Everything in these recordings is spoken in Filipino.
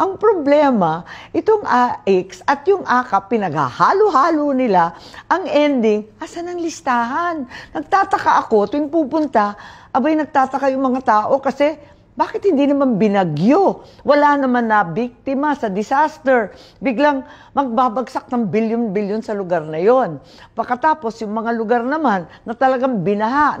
Ang problema, itong AX at yung AKAP, pinaghahalo-halo nila, ang ending, asan ang listahan? Nagtataka ako, tuwing pupunta, abay nagtataka yung mga tao kasi bakit hindi naman binagyo? Wala naman na biktima sa disaster. Biglang magbabagsak ng bilyon-bilyon sa lugar na yon. Pagkatapos, yung mga lugar naman na talagang binaha,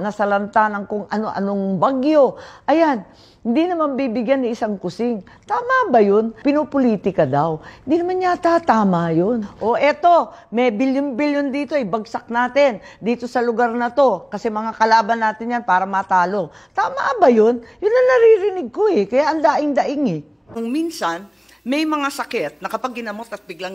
nasalanta ng kung ano-anong bagyo. Ayan, hindi naman bibigyan ni isang kusing. Tama ba yun? Pinopolitika daw. Hindi naman yata tama yun. O eto, may bilyon-bilyon dito, ibagsak natin dito sa lugar na to. Kasi mga kalaban natin yan para matalo. Tama ba yun? Yun ang naririnig ko eh. Kaya ang daing-daing eh. Kung minsan, may mga sakit na kapag ginamot at biglang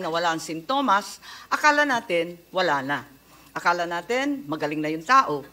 nawala ang sintomas, akala natin wala na. Akala natin magaling na yung tao.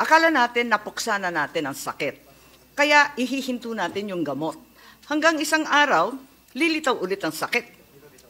Akala natin napuksa na natin ang sakit. Kaya ihihinto natin yung gamot. Hanggang isang araw, lilitaw ulit ang sakit.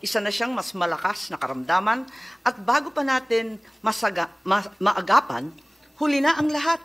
Isa na siyang mas malakas na karamdaman at bago pa natin maagapan, huli na ang lahat.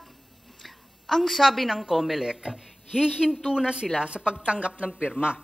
Ang sabi ng COMELEC, hihinto na sila sa pagtanggap ng pirma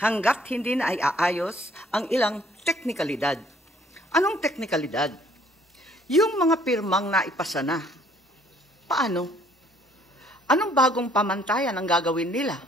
hanggat hindi na ay aayos ang ilang teknikalidad. Anong teknikalidad? Yung mga pirmang naipasa na. Paano? Anong bagong pamantayan ang gagawin nila?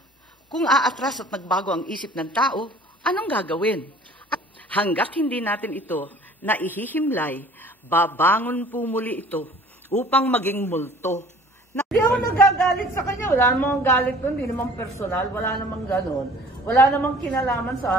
Kung aatras at nagbago ang isip ng tao, anong gagawin? At hanggat hindi natin ito naihihimlay, babangon po muli ito upang maging multo. Hindi ako nagagalit sa kanya. Wala namang galit ko, hindi naman personal, wala namang ganon. Wala namang kinalaman sa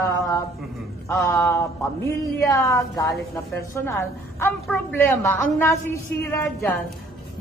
pamilya, galit na personal. Ang problema, ang nasisira dyan,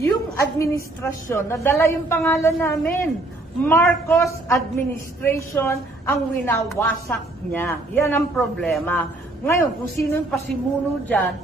yung administrasyon, nadala yung pangalan namin. Marcos Administration ang winawasak niya. Yan ang problema. Ngayon, kung sino yung pasimuno dyan,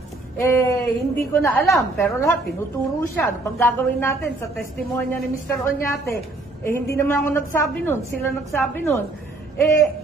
hindi ko na alam. Pero lahat, tinuturo siya. Ano pang gagawin natin sa testimonya ni Mr. Oñate? Hindi naman ako nagsabi nun. Sila nagsabi nun.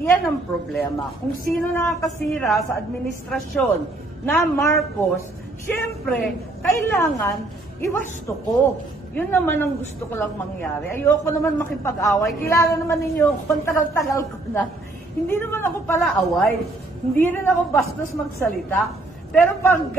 Yan ang problema. Kung sino nakakasira sa administrasyon na Marcos, siyempre, kailangan iwasto ko. Yun naman ang gusto ko lang mangyari. Ayoko naman makipag-away. Kilala naman ninyo, kung tagal-tagal ko na. Hindi naman ako pala away. Hindi rin ako bastos magsalita. Pero pag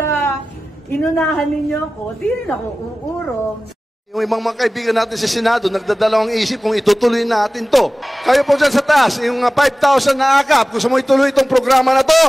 inunahan ninyo ako, di rin ako uurong. Yung ibang mga kaibigan natin sa Senado, nagdadalawang isip kung itutuloy natin to. Kayo po dyan sa taas, yung 5,000 na akap, gusto mo ituloy itong programa na to?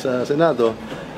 Sa Senado,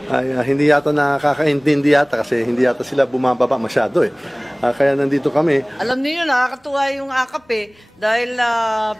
ay hindi yata nakakaintindi yata kasi hindi yata sila bumababa masyado eh. Kaya nandito kami. Alam niyo, nakakatuwa yung AKAP dahil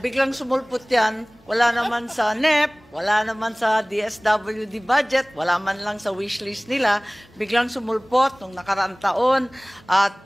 biglang sumulpot yan. Wala naman sa NEP, wala naman sa DSWD budget, wala man lang sa wishlist nila. Biglang sumulpot nung nakaraang taon at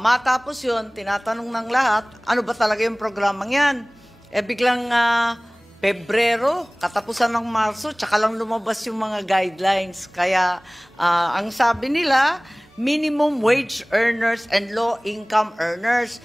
matapos yun, tinatanong ng lahat, ano ba talaga yung programang yan? Biglang Pebrero, katapusan ng Marso, tsaka lang lumabas yung mga guidelines. Kaya ang sabi nila, minimum wage earners and low income earners.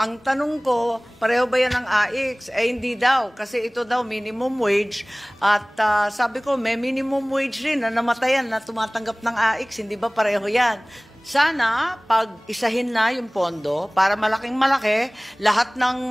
Ang tanong ko, pareho ba yan ng AX? Hindi daw, kasi ito daw minimum wage. At sabi ko, may minimum wage rin na namatayan na tumatanggap ng AX. Hindi ba pareho yan? Sana, pag isahin na yung pondo, para malaking-malaki, lahat ng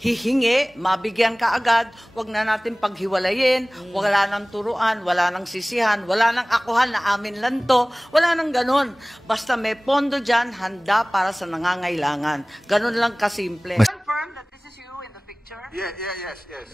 hihingi, mabigyan ka agad, wag na natin paghiwalayin, wala nang turuan, wala nang sisihan, wala nang akuhan na amin lang to, wala nang ganun. Basta may pondo dyan, handa para sa nangangailangan. Ganun lang kasimple. Confirm that this is you in the picture? Yes.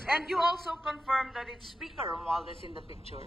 And you also confirm that it's Speaker Romualdez in the picture?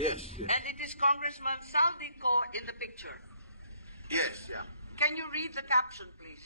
Yes. And it is Congressman Saldico in the picture? Yes, yeah. Can you read the caption, please?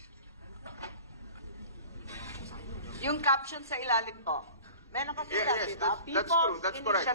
Yung caption sa ilalim po. Meron kasi Yes, diba? that's true. That's correct.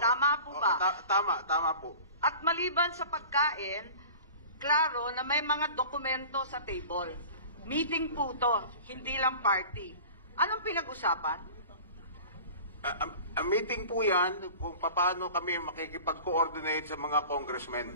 Tama po ba? Tama po. At maliban sa pagkain, klaro na may mga dokumento sa table. Meeting po to, hindi lang party. Anong pinag-usapan? Ang meeting po yan kung paano kami makikipag-coordinate sa mga congressmen.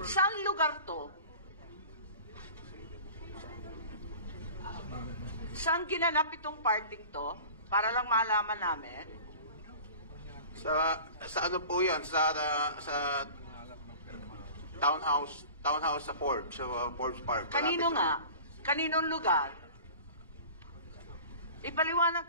Saan lugar to? Saan ginanap itong parting to? Para lang malaman namin. Sa ano po yan? Sa townhouse sa Forbes Park. Kanino nga? Kaninong lugar? Ipaliwanag.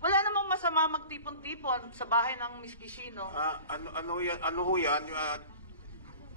Wala namang masama magtipon-tipon sa bahay ng Miss Quisino. Ano ho yan?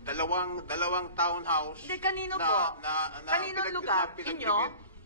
Dalawang townhouse. Hindi, kanino na, po? Na Kaninong lugar? pinagpipit. Inyo?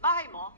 Bahay mo?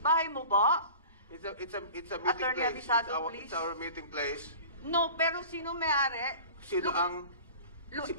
Bahay mo ba? It's a meeting Attorney place. Abisado, please. It's our meeting place. No, pero sino may-ari? Sino ang...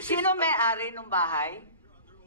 Sino may-ari ng bahay?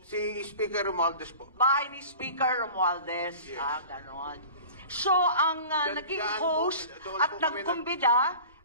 Si Speaker Romualdez po. Bahay ni Speaker Romualdez. Yes. Ganon. So, ang naging Diyan host doon at po kami nagkumbida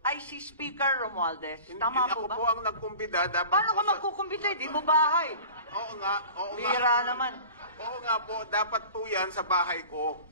ay si Speaker Romualdez. Tama po Ako ba? po ang nagkumbida. Dapat Paano ka po magkukumbida? Di mo bahay. Oo nga. Bira naman. Oo nga po. Dapat po yan sa bahay ko.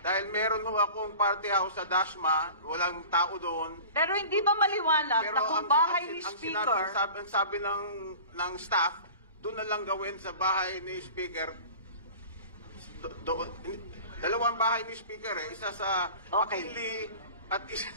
Dahil meron ho akong party house sa Dasma. Walang tao doon. Pero hindi ba maliwanag na kung bahay ni Speaker... Ang sabi ng staff, doon na lang gawin sa bahay ni Speaker. Dalawang bahay ni Speaker eh. Isa sa Okay. McKinley at isa...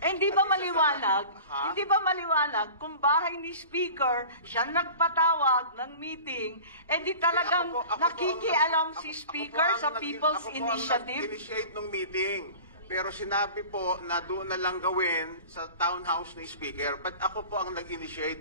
Hindi ba maliwanag? Ha? Hindi ba maliwanag kung bahay ni Speaker siya nagpatawag ng meeting, di talagang Ako po nakikialam ang- si ako Speaker po ang sa People's ako po ang Initiative? nag-initiate ng meeting. Pero sinabi po na doon na lang gawin sa townhouse ni Speaker. But ako po ang nag-initiate.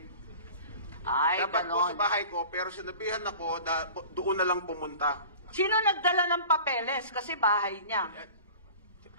Ay, Dapat po sa ganon. bahay ko, pero sinabihan ako na doon na lang pumunta. Sino nagdala ng papeles? Kasi bahay niya.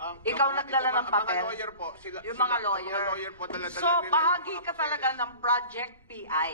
Ikaw nagdala ng papel? Mga lawyer po. Yung mga lawyer. Mga lawyer po, dala-dala So, nila yung bahagi mga ka papeles. talaga ng Project PI.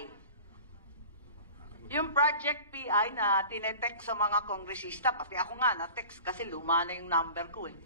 Yung Project PI na tinetext sa mga kongresista, pati ako nga na-text kasi luma na yung number ko eh.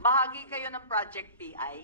Bahagi kayo ng Project PI.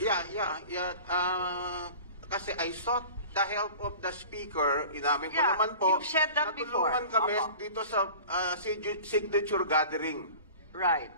Yeah. Kasi I sought the help of the speaker. Inamin ko Yeah, naman po. you've said that before. Natulungan kami Opo. dito sa signature gathering. Right.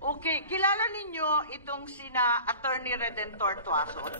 Okay, kilala ninyo itong sina Attorney Redentor Tuason?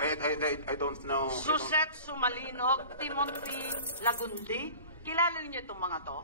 I don't know. Suset Sumalinog, Timothy Lagundi. Kilala niyo itong mga to?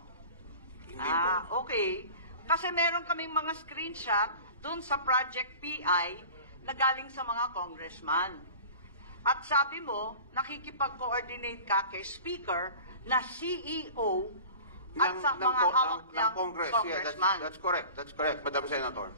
Hindi po. Okay. Kasi meron kaming mga screenshot dun sa Project PI na galing sa mga congressman. At sabi mo, nakikipag-coordinate ka kay Speaker na CEO at sa mga hawak ng niyang Congress. Yeah, congressman. that's correct. That's correct, Madam Senator.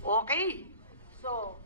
Okay. So,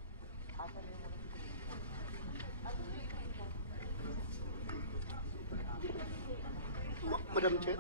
Madam Chair?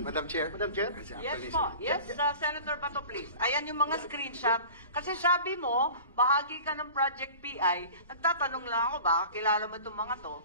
Madam Chair. Madam Chair? yes po. Yes, Senator Bato, please. Ayan yung mga screenshot. Kasi sabi mo, bahagi ka ng Project PI. Nagtatanong lang ako, baka kilala mo itong mga to.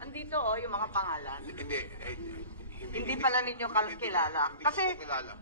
Andito yung mga pangalan. Hindi pala ninyo kilala. Hindi Kasi, ko kilala.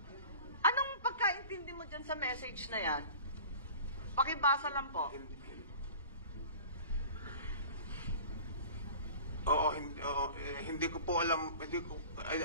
anong pagkaintindi mo dyan sa message na yan? Pakibasa lang po. Hindi ko po alam.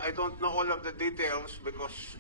I don't know all of the details because,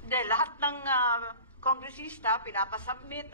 Hindi, lahat ng kongresista pinapasubmit,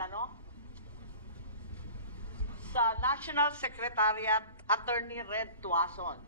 sa National Secretariat Attorney Red Tuason.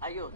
Ayun.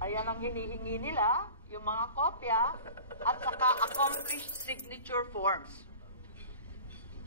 Ayan ang hinihingi nila, yung mga kopya, at saka accomplished signature forms.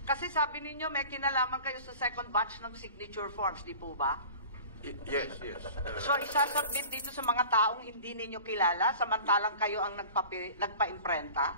Kasi sabi ninyo, may kinalaman kayo sa second batch ng signature forms, di po ba? Yes. So, isasubmit dito sa mga taong hindi ninyo kilala, samantalang kayo ang nagpa-imprenta?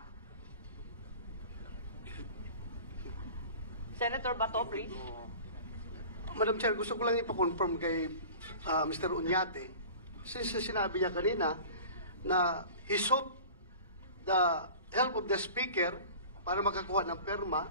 Senator Bato, please. Madam Chair, gusto ko lang ipa-confirm kay Mr. Uñate. Since sinabi niya kanina na he sought the help of the Speaker para makakuha ng perma.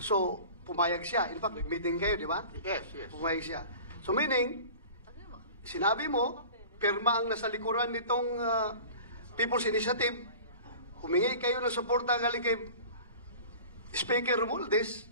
So, pumayag siya. In fact, meeting kayo, di ba? Yes. Pumayag siya. So, meaning, sinabi mo, perma ang nasa likuran nitong People's Initiative. Humingi kayo ng suporta galing kay Speaker Romualdez.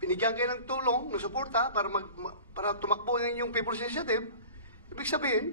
Binigyan kayo ng tulong, ng suporta para tumakbo ng yung People's Initiative. Ibig sabihin,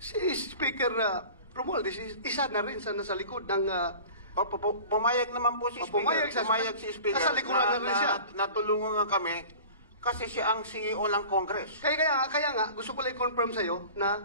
si Speaker Romualdez isa na rin sa nasa likod ng Pumayag naman po si Speaker. Pumayag si Speaker. Nasa likuran na rin siya. Natulungan nga kami kasi siya ang CEO ng Congress. Kaya nga, gusto ko lang i-confirm sa'yo na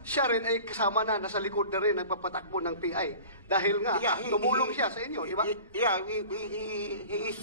siya rin ay kasama na, nasa likod na rin, nagpapatakbo ng PI. Dahil nga, he- tumulong he- siya sa inyo, di ba? Yeah, he is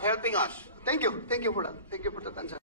helping us. Thank you for that. Thank you for that answer.